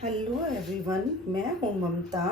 Hello everyone, मैं हूं Mamta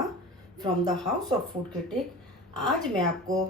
from the house of food critic. आज मैं आपको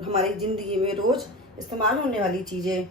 हमारी ज़िंदगी में रोज़ इस्तेमाल होने वाली चीज़ें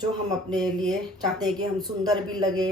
जो हम अपने लिए चाहते हैं कि हम सुंदर भी लगे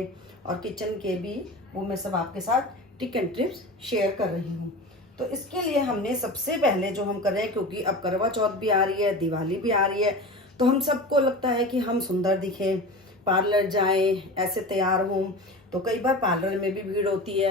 और किचन के भी, वो मैं सब आपके साथ टिप एंड ट्रिप्स शेयर कर रही हूँ। तो इसके लिए हमने सबसे पहले जो हम कर रहे हैं, क्योंकि अब करवा चौथ भी आ रही है, दिवाली भी आ रही है, तो हम सबको लगता है कि हम सुंदर दिखें, पार्लर जाएं, ऐसे तैयार हों। तो कई बार पार्लर में भी भीड़ होती है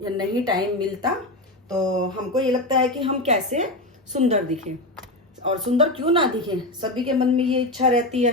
या नहीं टाइम मिलता, तो हमको ये लगता है कि हम कैसे सुंदर दिखें और सुंदर क्यों ना दिखें। सभी के मन में ये इच्छा रहती है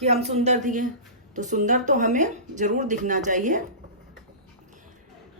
कि हम सुंदर दिखें, तो सुंदर तो हमें ज़रूर दिखना चाहिए।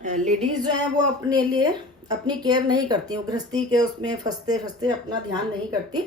लेडीज़ जो हैं वो अपने लिए अपनी केयर नहीं करती, वो गृहस्थी के उसमें फंसते फंसते अपना ध्यान नहीं करती।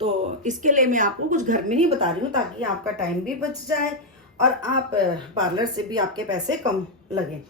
तो इसके लिए मैं आपको कुछ घर में ही बता रही हूँ, ताकि आपका टाइम भी बच जाए और आप पार्लर से भी आपके पैसे कम लगें।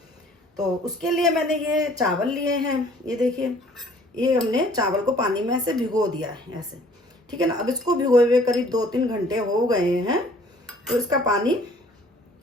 तो उसके लिए मैंने ये चावल लिए हैं, ये देखिए, ये हमने चावल को पानी में ऐसे भिगो दिया है ऐसे, ठीक है ना। अब इसको भिगोए हुए करीब 2-3 घंटे हो गए हैं, तो इसका पानी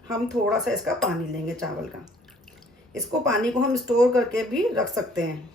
हम थोड़ा सा इसका पानी लेंगे चावल का। इसको पानी को हम स्टोर करके भी रख सकते हैं।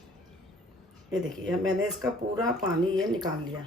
ये देखिए, मैंने इसका पूरा पानी ये निकाल लिया।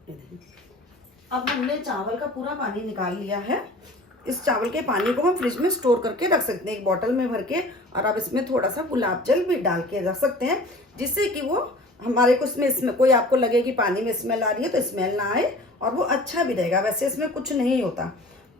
ये देखिए, अब हमने चावल का पूरा पानी निकाल लिया है। इस चावल के पानी को हम फ्रिज में स्टोर करके रख सकते हैं, एक बोतल में भर के। और अब इसमें थोड़ा सा गुलाब जल भी डाल के रख सकते हैं, जिससे कि वो हमारे को इसमें कोई आपको लगे कि पानी में स्मेल आ रही है, तो स्मेल ना आए और वो अच्छा भी रहेगा। वैसे इसमें कुछ नहीं होता।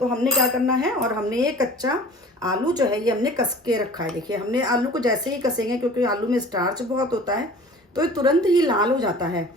तो हमने क्या करना है, और हमने ये कच्चा आलू जो है ये हमने कस के रखा है। देखिए, हमने आलू को जैसे ही कसेंगे, क्योंकि आलू में स्टार्च बहुत होता है, तो ये तुरंत ही लाल हो जाता है।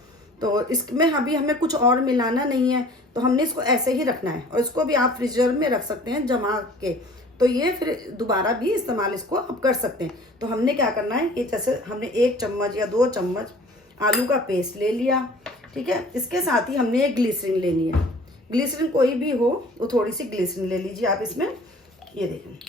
तो इसमें अभी हमें कुछ और मिलाना नहीं है, तो हमने इसको ऐसे ही रखना है। और इसको भी आप फ्रीजर में रख सकते हैं जमा के, तो ये फिर दोबारा भी इस्तेमाल इसको आप कर सकते हैं। तो हमने क्या करना है कि जैसे हमने 1 चम्मच या 2 चम्मच आलू का पेस्ट ले लिया, ठीक है। इसके साथ ही हमने एक ग्लिसरीन लेनी है। ग्लिसरीन कोई भी हो, तो थोड़ी सी ग्लिसरीन ले लीजिए आप इसमें। ये देखिए,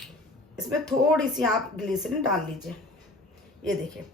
इसमें थोड़ी सी आप ग्लिसरीन डाल लीजिए। ये देखिए,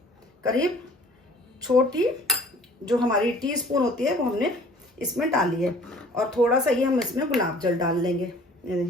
करीब छोटी जो हमारी टीस्पून होती है वो हमने इसमें डाली है। और थोड़ा सा ये हम इसमें गुलाब जल डाल लेंगे। ये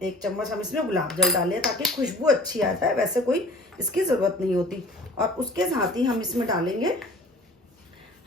1 चम्मच हम इसमें गुलाब जल डालें, ताकि खुशबू अच्छी आ जाए। वैसे कोई इसकी ज़रूरत नहीं होती। और उसके साथ ही हम इसमें डालेंगे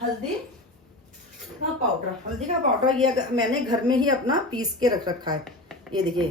हल्दी का पाउडर। हल्दी का पाउडर ये मैंने घर में ही अपना पीस के रख रखा है। ये देखिए,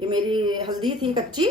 ये मेरी हल्दी थी कच्ची,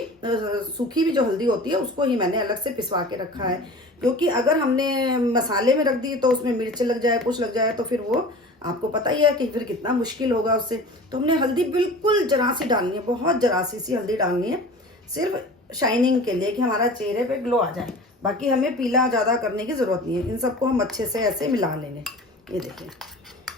सूखी भी जो हल्दी होती है उसको ही मैंने अलग से पिसवा के रखा है। क्योंकि अगर हमने मसाले में रख दी तो उसमें मिर्च लग जाए, कुछ लग जाए, तो फिर वो आपको पता ही है कि फिर कितना मुश्किल होगा उससे। तो हमने हल्दी बिल्कुल जरा सी डालनी है, बहुत जरा सी हल्दी डालनी है, सिर्फ शाइनिंग के लिए, कि हमारा चेहरे पे ग्लो आ जाए। बाकी हमें पीला ज़्यादा करने की ज़रूरत नहीं है। इन सबको हम अच्छे से ऐसे मिला लेंगे। ये देखिए,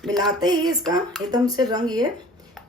मिलाते ही इसका एकदम से रंग ये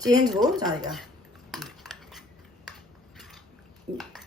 चेंज हो जाएगा।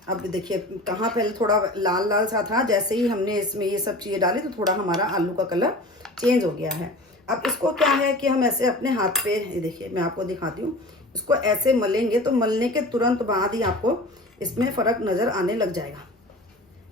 अब देखिए, कहाँ पहले थोड़ा लाल लाल सा था, जैसे ही हमने इसमें ये सब चीज़ें डाली तो थोड़ा हमारा आलू का कलर चेंज हो गया है। अब इसको क्या है कि हम ऐसे अपने हाथ पे, ये देखिए मैं आपको दिखाती हूँ, इसको ऐसे मलेंगे तो मलने के तुरंत बाद ही आपको इसमें फ़र्क नज़र आने लग जाएगा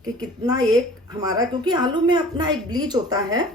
कि कितना एक हमारा, क्योंकि आलू में अपना एक ब्लीच होता है।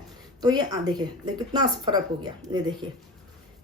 तो ये देखिए कितना फ़र्क हो गया। ये देखिए,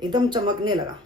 एकदम चमकने लगा।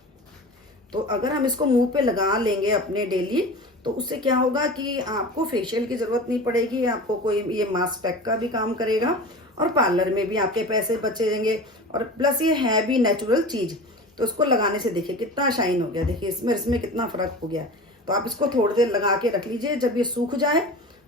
तो अगर हम इसको मुंह पे लगा लेंगे अपने डेली, तो उससे क्या होगा कि आपको फेशियल की ज़रूरत नहीं पड़ेगी, आपको कोई ये मास्क पैक का भी काम करेगा, और पार्लर में भी आपके पैसे बचेंगे। और प्लस ये है भी नेचुरल चीज़, तो इसको लगाने से देखिए कितना शाइन हो गया। देखिए इसमें कितना फ़र्क हो गया। तो आप इसको थोड़ी देर लगा के रख लीजिए। जब ये सूख जाए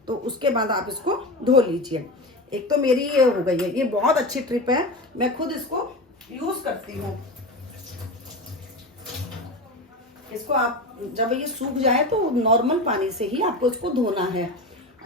तो उसके बाद आप इसको धो लीजिए। एक तो मेरी ये हो गई है, ये बहुत अच्छी ट्रिप है, मैं खुद इसको यूज़ करती हूँ। इसको आप जब ये सूख जाए तो नॉर्मल पानी से ही आपको इसको धोना है।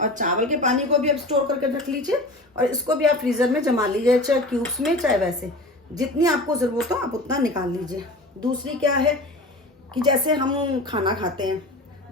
और चावल के पानी को भी आप स्टोर करके रख लीजिए, और इसको भी आप फ्रीज़र में जमा लीजिए, चाहे क्यूब्स में चाहे वैसे, जितनी आपको ज़रूरत हो आप उतना निकाल लीजिए। दूसरी क्या है कि जैसे हम खाना खाते हैं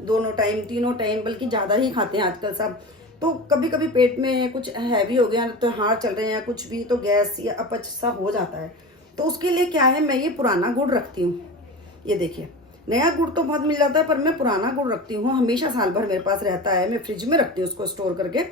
2 टाइम 3 टाइम, बल्कि ज़्यादा ही खाते हैं आजकल सब, तो कभी कभी पेट में कुछ हैवी हो गया, तो हार चल रहे हैं कुछ भी, तो गैस या अपच सा हो जाता है। तो उसके लिए क्या है, मैं ये पुराना गुड़ रखती हूँ। ये देखिए, नया गुड़ तो बहुत मिल जाता है, पर मैं पुराना गुड़ रखती हूँ, हमेशा साल भर मेरे पास रहता है। मैं फ्रिज में रखती हूँ उसको स्टोर करके।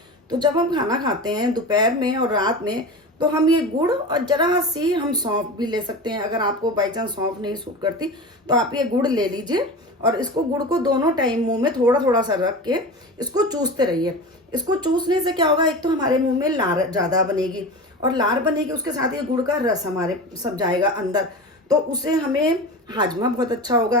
तो जब हम खाना खाते हैं दोपहर में और रात में, तो हम ये गुड़ और जरा सी हम सौंफ भी ले सकते हैं। अगर आपको बाई चांस सौंफ नहीं सूट करती तो आप ये गुड़ ले लीजिए और इसको गुड़ को दोनों टाइम मुंह में थोड़ा थोड़ा सा रख के इसको चूसते रहिए। इसको चूसने से क्या होगा, एक तो हमारे मुंह में लार ज़्यादा बनेगी और लार बनेगी, उसके साथ ये गुड़ का रस हमारे सब जाएगा अंदर, तो उससे हमें हाजमा बहुत अच्छा होगा,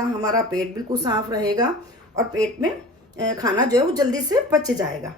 हमारा पेट बिल्कुल साफ रहेगा और पेट में खाना जो है वो जल्दी से पच जाएगा।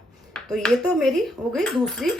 तो ये तो मेरी हो गई दूसरी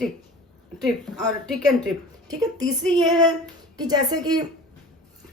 ट्रिप और ट्रिक एंड ट्रिप। ठीक है, तीसरी ये है कि जैसे कि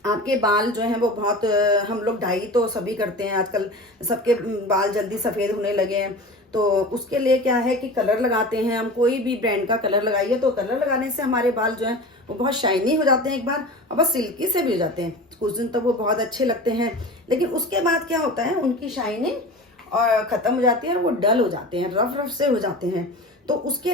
आपके बाल जो हैं वो बहुत, हम लोग डाई तो सभी करते हैं आजकल, सबके बाल जल्दी सफ़ेद होने लगे हैं, तो उसके लिए क्या है कि कलर लगाते हैं हम। कोई भी ब्रांड का कलर लगाइए, तो कलर लगाने से हमारे बाल जो हैं वो बहुत शाइनी हो जाते हैं एक बार, और बस सिल्की से भी हो जाते हैं। कुछ दिन तो वो बहुत अच्छे लगते हैं, लेकिन उसके बाद क्या होता है, उनकी शाइनिंग और ख़त्म हो जाती है और वो डल हो जाते हैं, रफ रफ से हो जाते हैं। तो उसके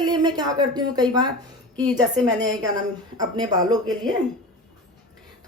लिए मैं क्या करती हूँ कई बार कि जैसे मैंने क्या नाम अपने बालों के लिए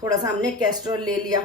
थोड़ा सा हमने कैस्टर ऑयल ले लिया,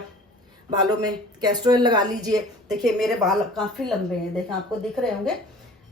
बालों में कैस्टर ऑयल लगा लीजिए। देखिए मेरे बाल काफ़ी लंबे हैं, देखिए आपको दिख रहे होंगे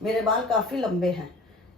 मेरे बाल काफ़ी लंबे हैं।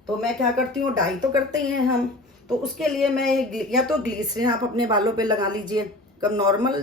तो मैं क्या करती हूँ, डाई तो करते ही हैं हम, तो उसके लिए मैं या तो ग्लिसरीन आप अपने बालों पे लगा लीजिए, कब नॉर्मल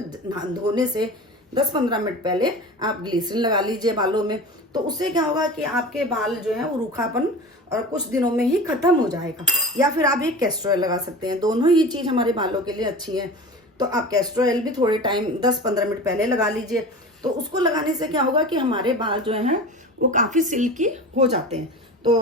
धोने से 10-15 मिनट पहले आप ग्लिसरीन लगा लीजिए बालों में। तो उससे क्या होगा कि आपके बाल जो है वो रूखापन और कुछ दिनों में ही ख़त्म हो जाएगा। या फिर आप एक कैस्टर ऑयल लगा सकते हैं, दोनों ही चीज़ हमारे बालों के लिए अच्छी है। तो आप कैस्टर ऑयल भी थोड़े टाइम 10-15 मिनट पहले लगा लीजिए। तो उसको लगाने से क्या होगा कि हमारे बाल जो हैं वो काफ़ी सिल्की हो जाते हैं। तो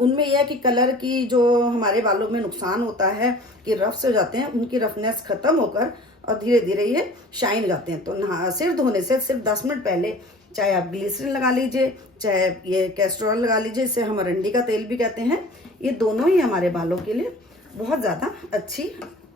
उनमें यह है कि कलर की जो हमारे बालों में नुकसान होता है कि रफ से हो जाते हैं, उनकी रफनेस ख़त्म होकर और धीरे धीरे ये शाइन हो जाते हैं। तो सिर धोने से सिर्फ 10 मिनट पहले चाहे आप ग्लिसरीन लगा लीजिए, चाहे ये कैस्टर ऑयल लगा लीजिए, इसे हम अरंडी का तेल भी कहते हैं, ये दोनों ही हमारे बालों के लिए बहुत ज़्यादा अच्छी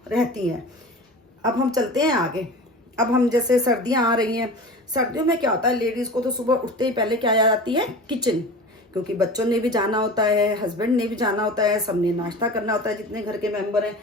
रहती हैं। अब हम चलते हैं आगे। अब हम जैसे सर्दियाँ आ रही हैं, सर्दियों में क्या होता है, लेडीज़ को तो सुबह उठते ही पहले क्या याद आती है, किचन, क्योंकि बच्चों ने भी जाना होता है, हस्बैंड ने भी जाना होता है, सबने नाश्ता करना होता है जितने घर के मेंबर हैं।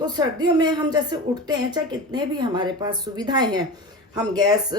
तो सर्दियों में हम जैसे उठते हैं, चाहे कितने भी हमारे पास सुविधाएं हैं, हम गैस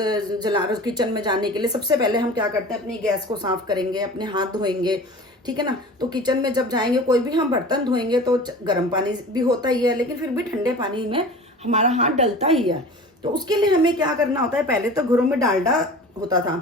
जला किचन में जाने के लिए सबसे पहले हम क्या करते हैं, अपनी गैस को साफ करेंगे, अपने हाथ धोएंगे, ठीक है ना। तो किचन में जब जाएंगे, कोई भी हम बर्तन धोएंगे तो गर्म पानी भी होता ही है, लेकिन फिर भी ठंडे पानी में हमारा हाथ डलता ही है। तो उसके लिए हमें क्या करना होता है, पहले तो घरों में डालडा होता था,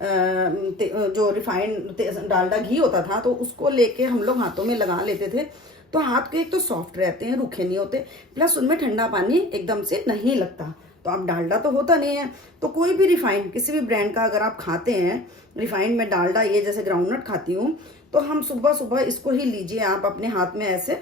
जो रिफाइंड डालडा घी होता था, तो उसको लेके हम लोग हाथों में लगा लेते थे। तो हाथ के एक तो सॉफ्ट रहते हैं, रूखे नहीं होते, प्लस उनमें ठंडा पानी एकदम से नहीं लगता। तो अब डालडा तो होता नहीं है, तो कोई भी रिफाइंड किसी भी ब्रांड का अगर आप खाते हैं, रिफाइंड में डालडा, ये जैसे ग्राउंडनट खाती हूँ, तो हम सुबह सुबह इसको ही लीजिए आप अपने हाथ में ऐसे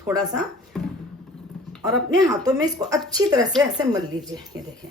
थोड़ा सा, और अपने हाथों में इसको अच्छी तरह से ऐसे मल लीजिए। ये देखिए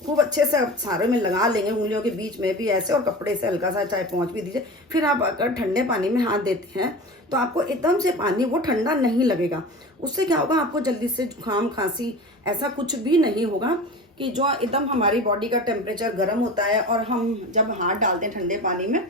खूब अच्छे से आप सारे में लगा लेंगे, उंगलियों के बीच में भी ऐसे, और कपड़े से हल्का सा चाहे पहुँच भी दीजिए। फिर आप अगर ठंडे पानी में हाथ देते हैं तो आपको एकदम से पानी वो ठंडा नहीं लगेगा। उससे क्या होगा, आपको जल्दी से जुकाम खांसी ऐसा कुछ भी नहीं होगा, कि जो एकदम हमारी बॉडी का टेम्परेचर गर्म होता है और हम जब हाथ डालते हैं ठंडे पानी में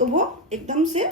तो वो एकदम से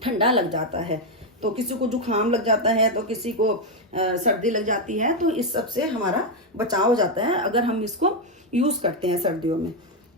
ठंडा लग जाता है। तो किसी को जुकाम लग जाता है, तो किसी को सर्दी लग जाती है, तो इस सब से हमारा बचाव हो जाता है अगर हम इसको यूज़ करते हैं सर्दियों में।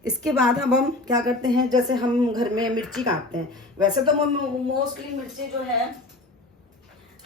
इसके बाद अब हम क्या करते हैं, जैसे हम घर में मिर्ची काटते हैं, वैसे तो मोस्टली मिर्ची जो है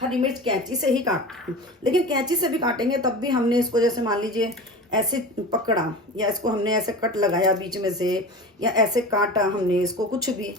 हरी मिर्च कैंची से ही काटते हैं, लेकिन कैंची से भी काटेंगे तब भी हमने इसको जैसे मान लीजिए ऐसे पकड़ा, या इसको हमने ऐसे कट लगाया बीच में से, या ऐसे काटा हमने इसको कुछ भी,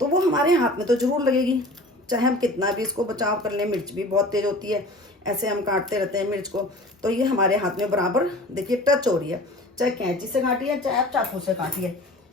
तो वो हमारे हाथ में तो जरूर लगेगी, चाहे हम कितना भी इसको बचाव कर लें। मिर्च भी बहुत तेज होती है, ऐसे हम काटते रहते हैं मिर्च को, तो ये हमारे हाथ में बराबर देखिए टच हो रही है, चाहे कैंची से काटिए चाहे आप चाकू से काटिए।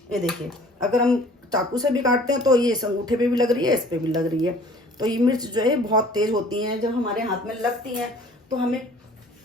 ये देखिए अगर हम चाकू से भी काटते हैं तो ये इस अंगूठे पे भी लग रही है, इस पे भी लग रही है। तो ये मिर्च जो है बहुत तेज होती हैं, जब हमारे हाथ में लगती हैं तो हमें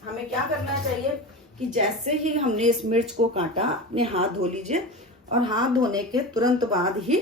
क्या करना चाहिए कि जैसे ही हमने इस मिर्च को काटा, अपने हाथ धो लीजिए, और हाथ धोने के तुरंत बाद ही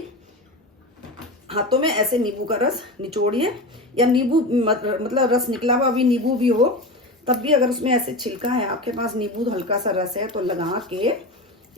हाथों में ऐसे नींबू का रस निचोड़िए, या नींबू मतलब रस निकला हुआ भी नींबू भी हो, तब भी अगर उसमें ऐसे छिलका है आपके पास, नींबू हल्का सा रस है, तो लगा के ये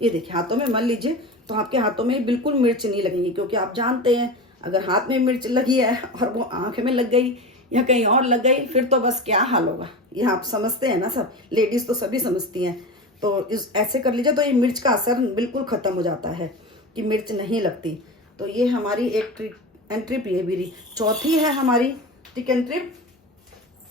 देखिए हाथों में मल लीजिए, तो आपके हाथों में बिल्कुल मिर्च नहीं लगेगी। क्योंकि आप जानते हैं अगर हाथ में मिर्च लगी है और वो आँख में लग गई या कहीं और लग गई, फिर तो बस क्या हाल होगा, ये आप समझते हैं ना, सब लेडीज़ तो सभी समझती हैं। तो ऐसे कर लीजिए, तो ये मिर्च का असर बिल्कुल ख़त्म हो जाता है कि मिर्च नहीं लगती। तो ये हमारी एक ट्रिक एंड ट्रिप ये भी रही। चौथी है हमारी टिकन ट्रिप,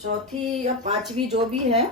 चौथी या पांचवी जो भी है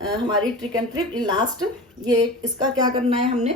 हमारी टिकन ट्रिप लास्ट। ये इसका क्या करना है हमने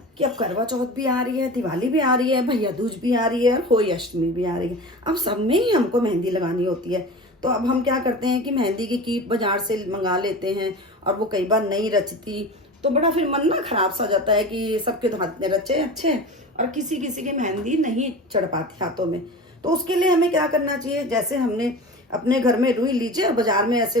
कि अब करवा चौथ भी आ रही है, दिवाली भी आ रही है, भैया दूज भी आ रही है और होली अष्टमी भी आ रही है। अब सब में ही हमको मेहंदी लगानी होती है। तो अब हम क्या करते हैं कि मेहंदी की कीप बाजार से मंगा लेते हैं और वो कई बार नहीं रचती, तो बड़ा फिर मन ना खराब सा हो जाता है कि सबके तो हाथ में रचे अच्छे और किसी किसी की मेहंदी नहीं चढ़ पाती हाथों में। तो उसके लिए हमें क्या करना चाहिए, जैसे हमने अपने घर में रुई लीजिए और बाजार में ऐसे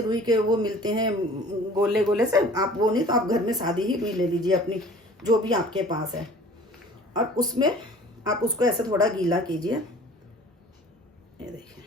रुई के वो मिलते हैं गोले गोले से, आप वो नहीं तो आप घर में सादी ही रुई ले लीजिए अपनी, जो भी आपके पास है, और उसमें आप उसको ऐसे थोड़ा गीला कीजिए। ये देखिए,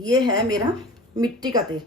ये है मेरा मिट्टी का तेल।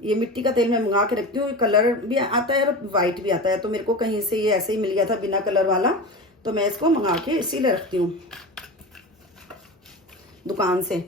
ये मिट्टी का तेल मैं मंगा के रखती हूँ। कलर भी आता है और वाइट भी आता है, तो मेरे को कहीं से ये ऐसे ही मिल गया था बिना कलर वाला, तो मैं इसको मंगा के इसीलिए रखती हूँ दुकान से।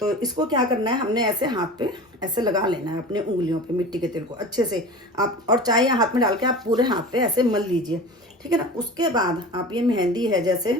तो इसको क्या करना है, हमने ऐसे हाथ पे ऐसे लगा लेना है अपने उंगलियों पे मिट्टी के तेल को अच्छे से आप, और चाहे हाथ में डाल के आप पूरे हाथ पे ऐसे मल लीजिए, ठीक है ना। उसके बाद आप ये मेहंदी है, जैसे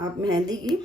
आप मेहंदी की,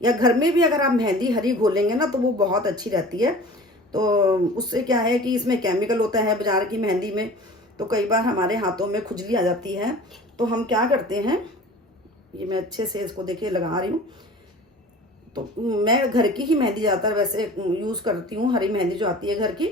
या घर में भी अगर आप मेहंदी हरी घोलेंगे ना तो वो बहुत अच्छी रहती है। तो उससे क्या है कि इसमें केमिकल होता है बाजार की मेहंदी में, तो कई बार हमारे हाथों में खुजली आ जाती है। तो हम क्या करते हैं, ये मैं अच्छे से इसको देखिए लगा रही हूँ। तो मैं घर की ही मेहंदी ज़्यादातर वैसे यूज़ करती हूँ, हरी मेहंदी जो आती है घर की,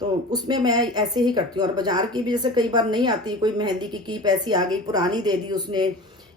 तो उसमें मैं ऐसे ही करती हूँ। और बाजार की भी जैसे कई बार नहीं आती, कोई मेहंदी की कीप ऐसी आ गई, पुरानी दे दी उसने,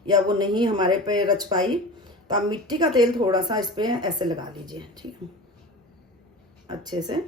या वो नहीं हमारे पे रच पाई, तो आप मिट्टी का तेल थोड़ा सा इस पर ऐसे लगा लीजिए, ठीक है, अच्छे से।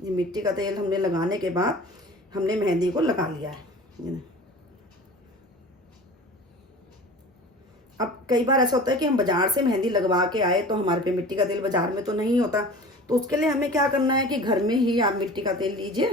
ये मिट्टी का तेल हमने लगाने के बाद हमने मेहंदी को लगा लिया है। अब कई बार ऐसा होता है कि हम बाजार से मेहंदी लगवा के आए तो हमारे पे मिट्टी का तेल बाजार में तो नहीं होता, तो उसके लिए हमें क्या करना है कि घर में ही आप मिट्टी का तेल लीजिए,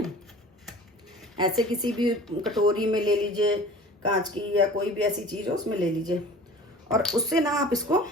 ऐसे किसी भी कटोरी में ले लीजिए, कांच की या कोई भी ऐसी चीज़ हो उसमें ले लीजिए, और उससे ना आप इसको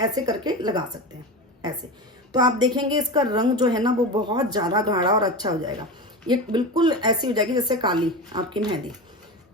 ऐसे करके लगा सकते हैं ऐसे। तो आप देखेंगे इसका रंग जो है ना वो बहुत ज़्यादा गाढ़ा और अच्छा हो जाएगा। ये बिल्कुल ऐसी हो जाएगी जैसे काली आपकी मेहंदी।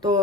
तो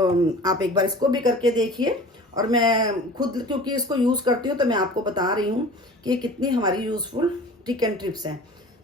आप एक बार इसको भी करके देखिए। और मैं खुद क्योंकि इसको यूज़ करती हूँ तो मैं आपको बता रही हूँ कि ये कितनी हमारी यूज़फुल टिकन ट्रिप्स हैं।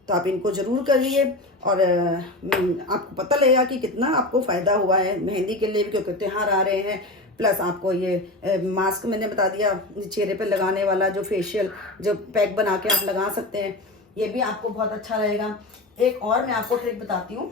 तो आप इनको ज़रूर करिए और आपको पता लगेगा कि कितना आपको फ़ायदा हुआ है मेहंदी के लिए भी, क्योंकि त्यौहार आ रहे हैं। प्लस आपको ये मास्क मैंने बता दिया, चेहरे पे लगाने वाला जो फेशियल जो पैक बना के आप लगा सकते हैं, ये भी आपको बहुत अच्छा रहेगा। एक और मैं आपको ट्रिक बताती हूँ,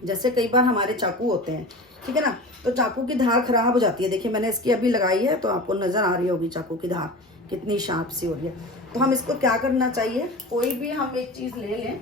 जैसे कई बार हमारे चाकू होते हैं, ठीक है ना, तो चाकू की धार खराब हो जाती है। देखिए मैंने इसकी अभी लगाई है तो आपको नज़र आ रही होगी चाकू की धार कितनी शार्प सी हो रही है। तो हम इसको क्या करना चाहिए, कोई भी हम एक चीज़ ले लें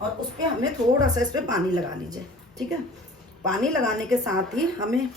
और उस पर हमें थोड़ा सा इस पर पानी लगा लीजिए, ठीक है। पानी लगाने के साथ ही हमें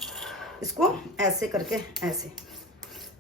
इसको ऐसे करके ऐसे,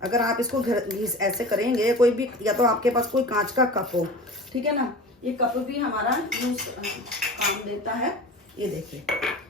अगर आप इसको घर ऐसे करेंगे, कोई भी, या तो आपके पास कोई कांच का कप हो, ठीक है ना, ये कप भी हमारा यूज काम देता है। ये देखिए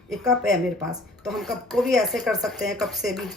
एक कप है मेरे पास, तो हम कप को भी ऐसे कर सकते हैं, कप से भी।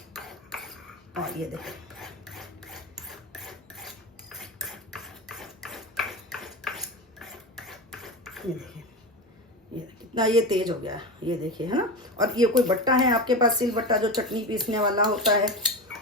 और ये देखिए ये देखिए ये कितना ये तेज हो गया है, ये देखिए, है ना। और ये कोई बट्टा है आपके पास, सिल बट्टा जो चटनी पीसने वाला होता है,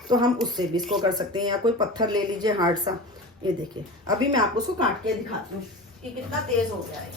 तो हम उससे भी इसको कर सकते हैं, या कोई पत्थर ले लीजिए हार्ड सा। ये देखिए अभी मैं आपको उसको काट के दिखाती हूँ कि कितना तेज हो गया है।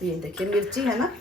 तो ये देखिए मिर्ची है ना,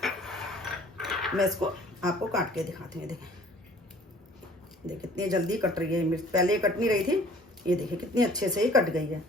मैं इसको आपको काट के दिखाती हूँ। देखिए कितनी जल्दी कट रही है मिर्च, पहले ये कट नहीं रही थी, ये देखिए कितनी अच्छे से ही कट गई है।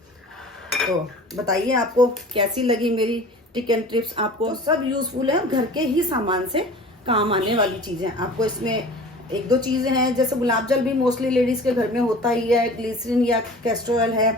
तो बताइए आपको कैसी लगी मेरी टिकन ट्रिप्स। आपको सब यूज़फुल है, घर के ही सामान से काम आने वाली चीज़ें। आपको इसमें एक दो चीज़ें हैं, जैसे गुलाब जल भी मोस्टली लेडीज़ के घर में होता ही है, ग्लिसरीन या कैस्टर ऑयल है,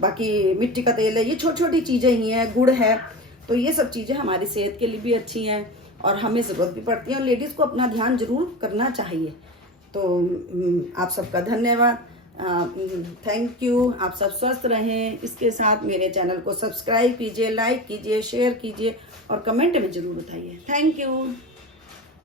बाकी मिट्टी का तेल है, ये छोटी छोटी चीज़ें ही हैं, गुड़ है। तो ये सब चीज़ें हमारी सेहत के लिए भी अच्छी हैं और हमें ज़रूरत भी पड़ती है, और लेडीज़ को अपना ध्यान जरूर करना चाहिए। तो आप सबका धन्यवाद। Thank you. आप सब स्वस्थ रहें। इसके साथ मेरे चैनल को सब्सक्राइब कीजिए, लाइक कीजिए, शेयर कीजिए और कमेंट में ज़रूर बताइए। Thank you.